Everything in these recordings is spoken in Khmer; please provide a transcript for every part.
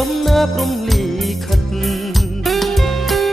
ចំណាព្រំលីខិត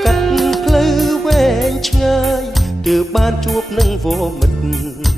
កាត់ផ្លូវវែងឆ្ងាយទើបបានជួបនឹងវមិត្ត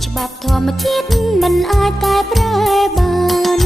ច្បាប់ធម្មជាតិមិនអាចកែប្រែបាន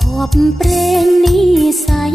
ភពព្រេងនេះស័យ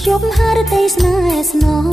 ខ្ញុំហារតីស្នេហ៍ស្នង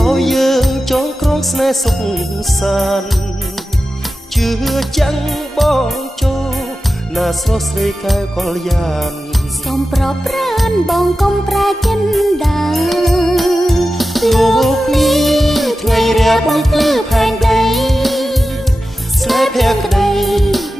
ឲ្យយើងចងក្រងស្នេហ៍សុខសាន្តជឿចាំងបងចូលណាស្រស់ស្រីកែវកលយានសូមប្រប្រានបងកុំប្រែចិនដាលោកនេះថ្ងៃរាបំភ្លឺផែនដីស្នេហ៍ភក្តី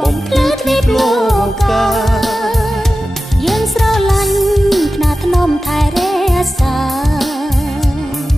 បំភ្លឺទ្វីបលោកកាយើងស្រឡាញ់ខ្នាតធ្នមថែរក្សា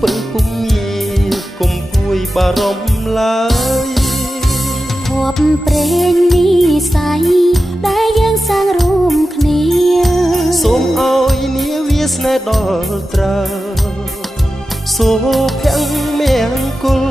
ពឹងពុំងាយកុំពួយបារម្ភឡើយភពព្រេងនេះស័យដែលយើងសាងរួមគ្នាសូមឲ្យនាវាស្នេហ៍ដល់ត្រូវសូភ័ងមង្គល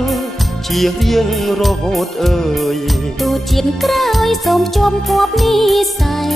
ជារៀងរហូតអើយទូជាតិក្រោយសូមជុំភពនេះស័យ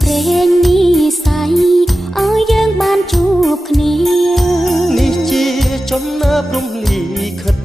ព្រេងនេះស័យឲ្យយើងបានជួបគ្នានេះជាចំណាព្រំលីខិត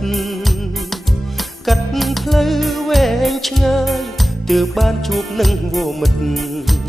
កាត់ផ្លូវវែងឆ្ងាយទើបបានជួបនឹងវមិត្ត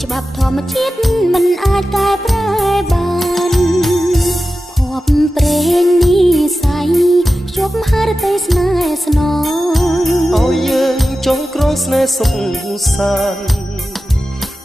ច្បាប់ធម្មជាតិមិនអាចកែប្រែបានភពព្រេងនេះស័យខ្ញុំហារតីស្នេហ៍ស្នងឲ្យយើងចងក្រងស្នេហ៍សុខសាន្ត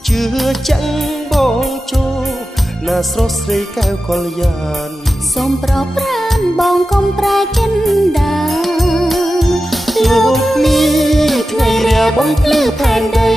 ជឿចាំងបងចូលណាស្រស់ស្រីកែវកលយានសូមប្រប្រានបងកុំប្រែចិនដាលោកនេះថ្ងៃរាបំភ្លឺផែនដី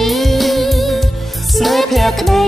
ស្នេហ៍ភក្តី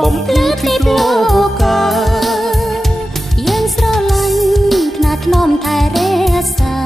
បំភ្លឺទ្វីបលោកកាយើងស្រឡាញ់ខ្នាតធ្នមថែរក្សា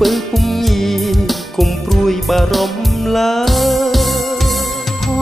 ពឹងពុំងាយកុំព្រួយបារម្ភឡើយ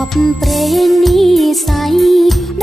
ភពព្រេងនេះស័យ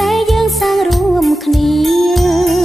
ដែលយើងសាងរួមគ្នា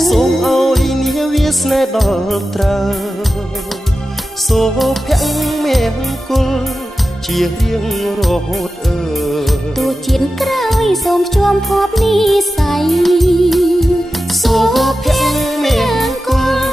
សូមឲ្យនាវាស្នេហ៍ដល់ត្រូវសូភ័ងមង្គលជារៀងរហូតអើយទូជាតិក្រោយសូមជួមភពនេះស័យសូភ័ងមង្គល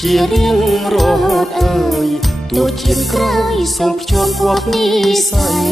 ជារៀងរហូតអើយទូជាតិក្រោយសូមជួមភពនេះស័យ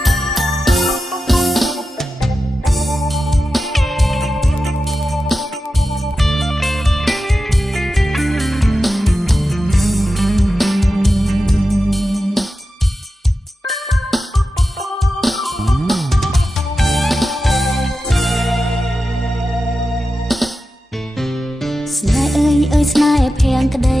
ស្នេហ៍អើយស្នេហ៍ភាំងក្តី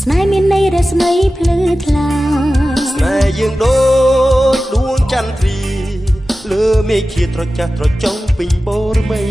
ស្នេហ៍មានន័យរស្មីភ្លឺថ្លាស្នេហ៍យើងដូចដួងចន្ទ្រាលើមេឃាត្រចាស់ត្រចង់ពេញបូរមី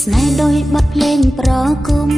ស្នេហ៍ដូចបទភ្លេងប្រគំ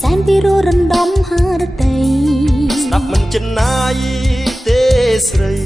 សែនពីររំដំហារតីស្ដាប់មិនចិនណាយទេស្រី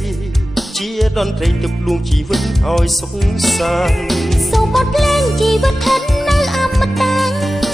ជាតន្ត្រីទើបលួងជីវិតឲ្យសុខសាន្តសូមបទភ្លេងជីវិតថិតនៅអមតៈ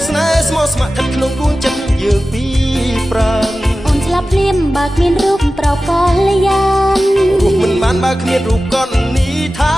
ស្នេហ៍ស្មោះស្ម័គ្រថិតក្នុងដួងចិត្តយើងពីរប្រាណអូនស្លាប់ភ្លាមបើគ្មានរូបប្រកលយានរូបមិនបានបើគ្មានរូបកននីថា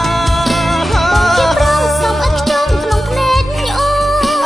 បងជាប្រងសំអិតខ្ចង់ក្នុងភ្នែកអូ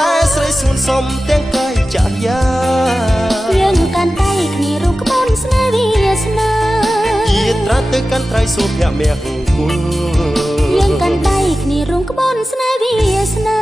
ឯស្រីស្ងួនសំទាំងកាយចរិយាយើងកាន់ដៃគ្នារូបក្បូនស្នេហ៍វាសនាជាត្រាទៅកាន់ត្រៃសុភមង្គលយើងកាន់ដៃគ្នារូបក្បូនស្នេហ៍វាសនា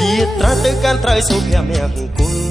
ជាត្រាទៅកាន់ត្រៃសុភមង្គល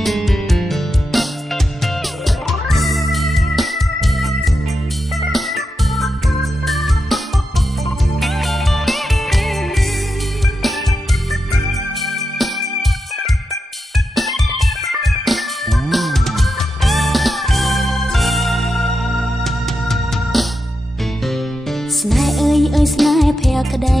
ក្តី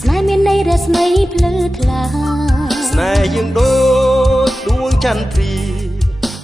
ស្នេហ៍មានន័យរស្មីភ្លឺថ្លាស្នេហ៍យើងដូចដួងចន្ទ្រា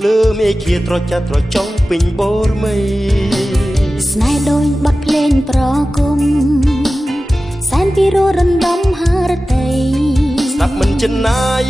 លើមេឃាត្រចះត្រចង់ពេញបូរមីស្នេហ៍ដូចបទភ្លេងប្រគំសែនពីររំដំហារតីស្ដាប់មិនចិនណាយ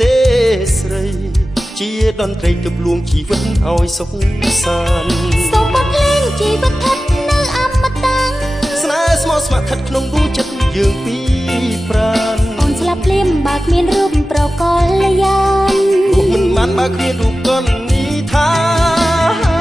ទេស្រីជាតន្ត្រីទើបលួងជីវិតឲ្យសុខសាន្តសូមបទភ្លេងជីវិតថិតនៅអមតៈស្នេហ៍ស្មោះស្ម័គ្រថិតក្នុងដួងចិត្តយើងពីប្រាណអូនស្លាប់ភ្លាមបើគ្មានរូបប្រកលយានរូបមិនបានបើគ្មានរូបកលនីថា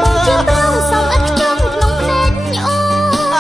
មកជាប្រងសំឥតខ្ចង់ក្នុងភ្នែកអូ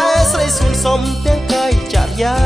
ឯស្រីសួនសំទាំងកាយចរិយា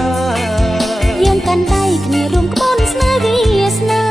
យើងកាន់ដៃគ្នារួមក្បួនស្នេហ៍វាសនា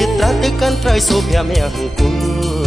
យត្រាទៅកាន់ត្រៃសូភៈមង្គល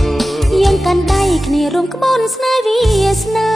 យើងកាន់ដៃគ្នារួមក្បួនស្នេហ៍វាសនា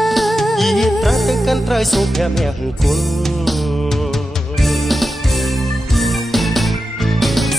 យត្រាទៅកាន់ត្រៃសូភៈមង្គល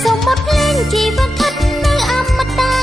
សូមបទភ្លេងជីវិតថិតនៅអមតៈ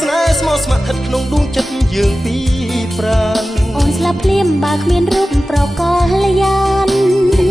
ស្នេហ៍ស្មោះស្ម័គ្រថិតក្នុងដួងចិត្តយើងពីប្រាណអូនស្លាប់ភ្លាមបើគ្មានរូបប្រកលយាន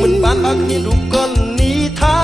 មិនបានបើគ្មានរូបកលនីថា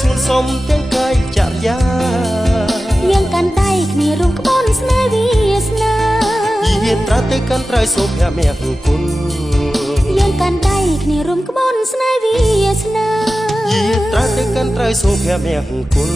សួនសំទាំងកាយចរិយាយើងកាន់ដៃគ្នារួមក្បួនស្នេហ៍វាសនាយត្រាទៅកាន់ត្រៃសូភៈមង្គលយើងកាន់ដៃគ្នារួមក្បួនស្នេហ៍វាសនាយត្រាទៅកាន់ត្រៃសូភៈមង្គល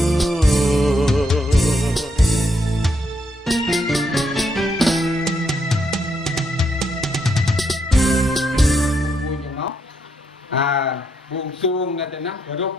បួងសួងណាស់ទៅណាគោរព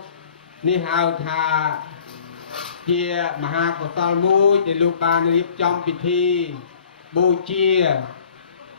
នេះហៅថាជាមហាកុសលមួយដែលលោកបានរៀបចំពិធីបូជា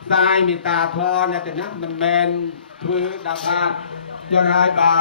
ផ្សាយមេត្តាធម៌ណាស់ទៅណាមិនមែនធ្វើដល់បានយ៉ាងហើយបើ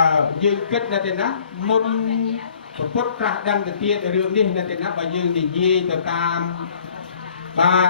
យើងគិតណាស់ទៅណាមុនពុទ្ធប្រាស់ដឹងទៅទៀតរឿងនេះណាស់ទៅណាបើយើងនិយាយទៅតាមបាន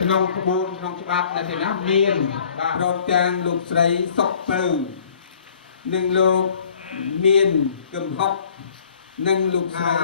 ក្នុងក្បួនក្នុងច្បាប់ណាស់ទៅណាមានបាទព្រមទាំងលោកស្រីសុកពៅនិងលោកមានកំហុកនិងលោកស្រី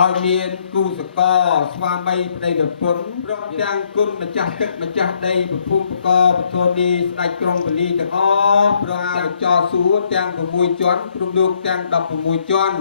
ឲ្យមានគូសកលស្វាមីប្តីប្រពន្ធព្រមទាំងគុណម្ចាស់ទឹកម្ចាស់ដីប្រភពបកបធរនីស្ដេចក្រុងពលីទាំងអស់ព្រមទាំងចោសួរទាំង6ជាន់ព្រមលោកទាំង16ជាន់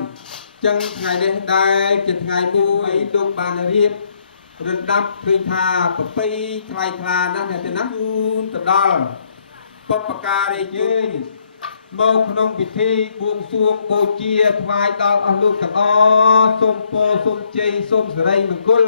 ចឹងថ្ងៃនេះដែរជាថ្ងៃមួយលោកបានរៀបរំដាប់ឃើញថាប្រពៃថ្លៃថ្លាណាស់តែណាជូនទៅដល់បុព្វការីយើងមកក្នុងពិធីបួងសួងបូជាថ្វាយដល់អស់លោកទាំងអស់សូមពរសូមជ័យសូមសិរីមង្គល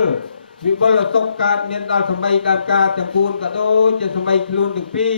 វិបុលសុខកើតមានដល់សម័យដើមការទាំងពួនក៏ដូចជាសម័យខ្លួនទាំងពីរ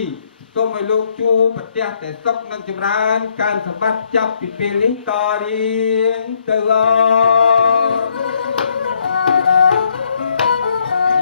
សូមឲ្យលោកជួបប្រទះតែសុខនិងចម្រើនការសម្បត្តិចាប់ពីពេលនេះតរៀងទៅអ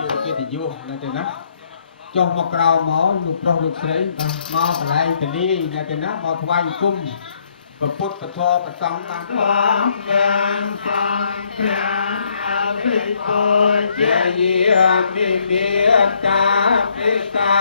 យកកិត្តិយសណាស់ទេណាចុះមកក្រៅមកលោកប្រុសលោកស្រីមកកន្លែងទលាយណាទេណាមកថ្វាយអង្គមព្រះពុទ្ធពធប្រសង់បានផងយ៉ាងសំប្រាំអភិពុជាយាមិមេត្តាមេត្តា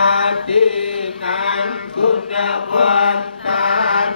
ទីណាំគុណវន្តា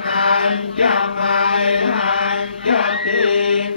ណាំចាំឲ្យហាញចតិ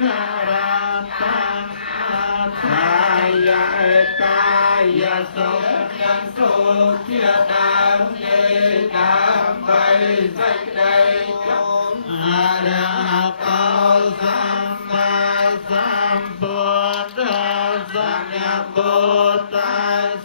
នារាតាំអាយាកាយសុសុជាដើមនៃដើមបីសេចក្តីចងអរហតោសម្មាសម្ពុទ្ធសញ្ញបុត្រ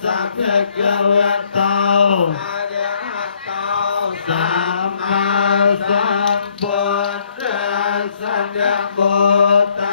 សព្វកវតោអរហតោសម្មាសម្ពុទ្ធសញ្ញបុត្រ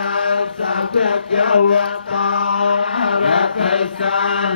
សព្វកវតោរកៃសាន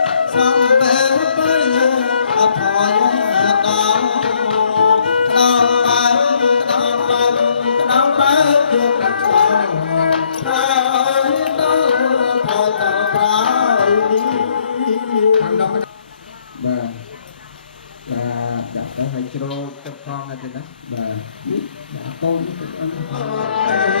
ទេណាបាទនេះដាក់កូនទៅអត់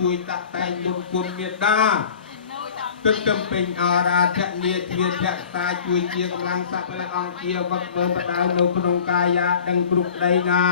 ជួយតាក់តែងមុនគុណមេត្តាទឹកទំពេញអរាធនាធាធៈតាជួយជាកម្លាំងស័ក្តិអង្គជាវឹកមើលបដៅនៅក្នុងកាយាដឹងគ្រប់ដីណា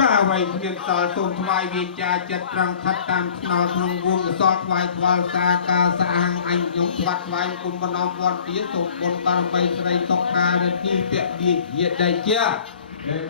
កាអ្វីគ្មានសល់សូមថ្វាយវាចាចិត្តត្រង់ខិតតាមស្នល់ក្នុងវងកសលថ្វាយថ្វាលសាការសាហាងអញខ្ញុំស្វាត់ថ្វាយគុំបណ្ដំវត្តទៀតសូមបុណ្យបារមីស្រីសុខារទីពៈវិជាដៃជា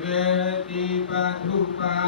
เวติปัจจุปา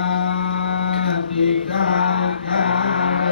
ติกาคาเร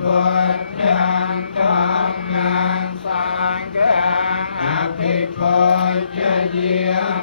ปุญญังธัมมังสังฆังอภิปุจจเย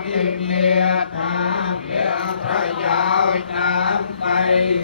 มิเมตตาเพียงพระยาวน้ำไป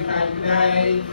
สัจใจ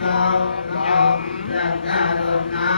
ทรงยมพระกรุณา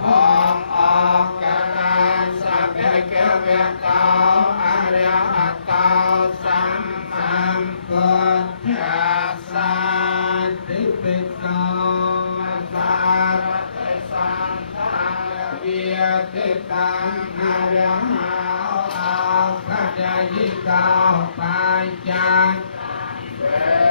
พองออกกาลสัพเพเกเวตาอริยตาสัมมาพุทธัสสะติปิโสสารติสังฆังวิยติตังอริยหาอาภัจยิกาปัญจ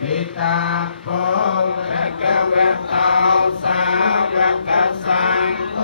ปิตาโพภะคะวะโตสาวกสังโฆ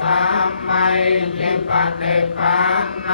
สัมมาทิปฏิปันโน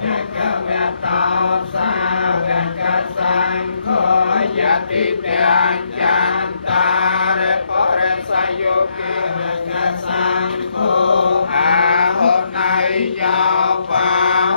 ภะคะวะโตสาวกสังโฆยติเตียงจันตาริปุริสยุกิภะคะสังโฆอาหุนายยาปา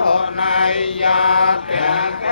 หุนายยาเตียงเก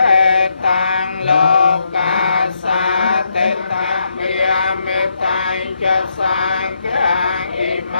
ตังโลกาสัตติตังเมียมิตังจะสังฆังอิเม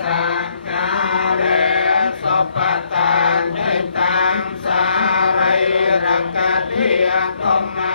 สังฆาเรสุปตันติตังสาริรังกติยธรรมะ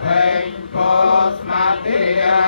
เพ็ญโพสมาธิ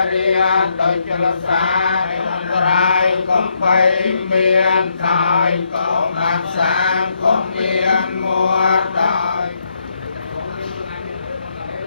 เรียนโดยจลสายอันตรายกงไปเมียนทายกงอักษรกงเมียนมัวตาย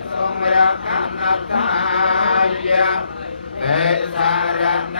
ทรงรักนัตถายะเตสารเน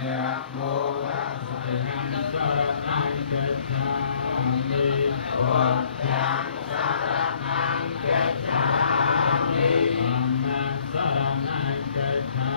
นะโมตัสสะหังสรณังกัจฉามิพุทธังสรณังกัจฉามิธัมมังสรณังกัจฉา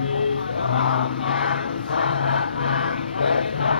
มิธัมมังสรณังกัจฉา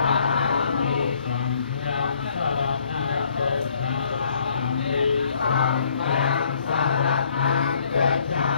มิสังฆังสรณังกัจฉามิสังฆังสรณังกัจฉา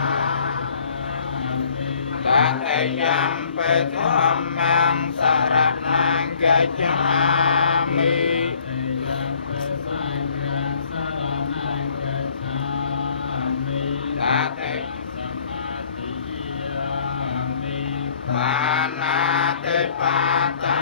มิตถะยัมปิธัมมังสรณังกัจฉามิตถะสมาธิยามิปานาติปาตา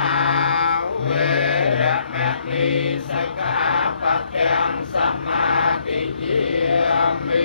เวระมะนิสกขาปะยังสมาธิยามิ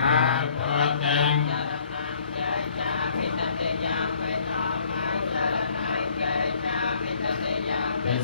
อาโพตัง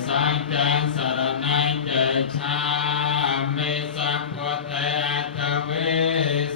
สังฆังสรณังกัจฉามิสัพพุทธะทเว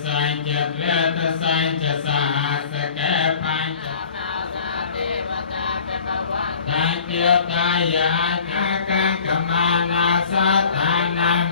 สังฆเวทสังฆสหัสสะปัญจตังเกียตายะนาคังกมานาสัตตานัง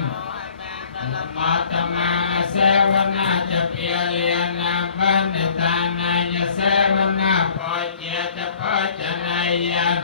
มัตตมังเสวนาจะเปียเลียนาบันตานัยเสวนาพอเจจะพอจะนายยัน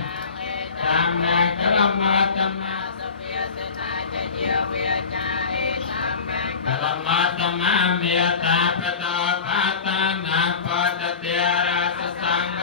ตามนังกลมัตตมังสเปียเสนาจะเยียเวียจาเอตามนังกลมัตตมังเมียตาปตอภัตตานังปตเตียราสสังโฆ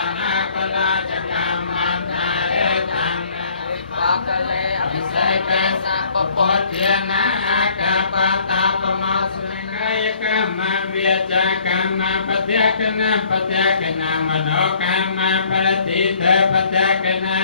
อนาคลาจะกรรมันนาเอตังนังวิปัสสเลอภิเษกสัพพโพเทียนะอากาปตาปมาสุนังยกรรมเวียจากรรมปเตียกนะปเตียกนะมโนกรรมปฏิเทปเตียกนะ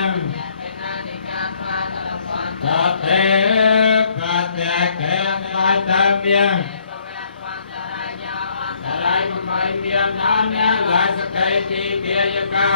ตัตเตปเตียกนะตาเมียสลายไม่เมียน าญเนี่ยหลายสกายปีเบียยเก้า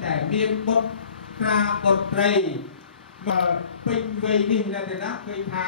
แต่เรียนบทคราบทเรยมาเป็นเวนี่นะเด็กนะเคยพา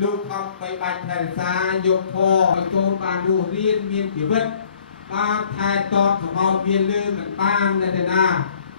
ลูกเขาไปบัตรแทนซายกพอไปโจมบานดูเรียนเมียนเกี่ยวกับบ้านทายตอนของเราเมียนลืมเหมือนบ้านนะเด็กนะ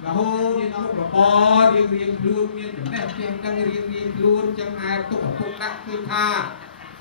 แล้วโหเรียนน้องปอเรียนครูเมียนอย่างแน่เพียงดังเรียนครูจังไงตุ๊กตุ๊กนักเคยพา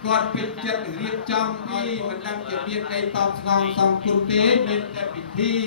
ก่อนเป็นจัดเรียนจอมที่มันดังจะเรียนไอตอบสองคุณเต้เมียนจะปิดที่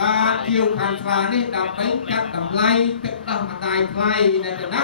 บ้านเที่ยวคันฟานี่ดับไปจัดดำไล่ตึกดำมาได้ไกลนะเด็กนะ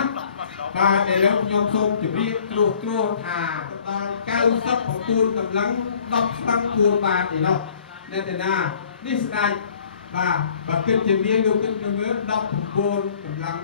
บ้านในแล้วยอมส้มจะเรียนตรูถาตอนเก้าซับของตูนกำลังดอกตั้งตูนบานนี่เนาะนั่นแต่น่านี่สไตล์บ้าขึ้นจะเรียนดูขึ้นจะเมื่อดอกของตูนกำลัง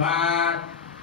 บ้า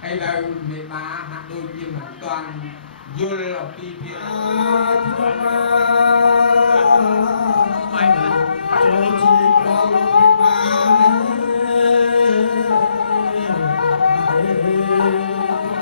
ไอ้เราเมียมาหักโดนยิงเหมือนตอนยุลปีเพียทุมาโจจีกลองมา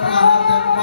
ข้าจะไป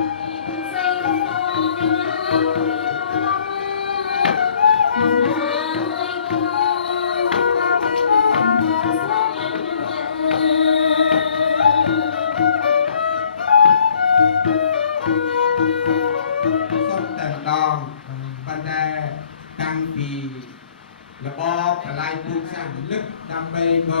ระบอบทลายปูนสร้างลึกดำใบเบา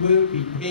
มือปีเท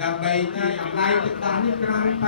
ดำใบที่ลายตึกตานี่กลางไป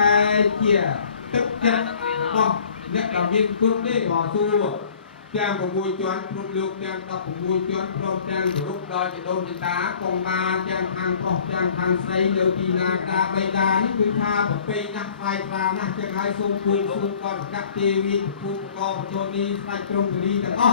เกี่ยตึกจัดบอกเนี่ยเราเย็นกุ้งได้ห่อสู้แจ้งผมมวยจวนพรุ่งลูกแจ้งกับผมมวยจวนพร้อมแจ้งรูปดอยจะโดนจิตากองมาแจ้งทางพ่อแจ้งทางไซเดียวปีนาดาใบดานี่คือท่าผมไปนักไฟปลานะจะไงทรงปูสูงก่อนกับเทวีภูกองโจนีไฟตรงนี้แต่ก็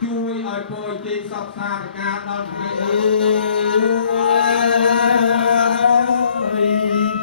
ช่วยเอาโปรยเจสอบสารการดอนให้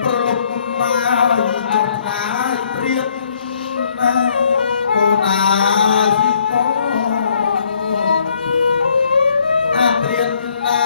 ปรบมาจบหายเปรียบนะโคนาสิโกอาเปรียบนา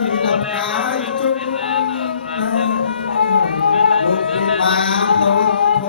อยู่ลำกายจุกนะลูกมาโตโต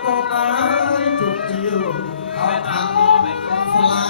โคนาจุกเจียวเอาทางฟลา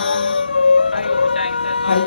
ไอ้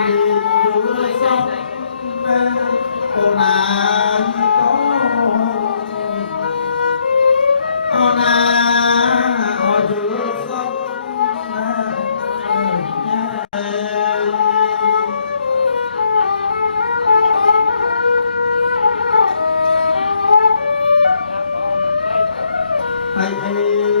ai ai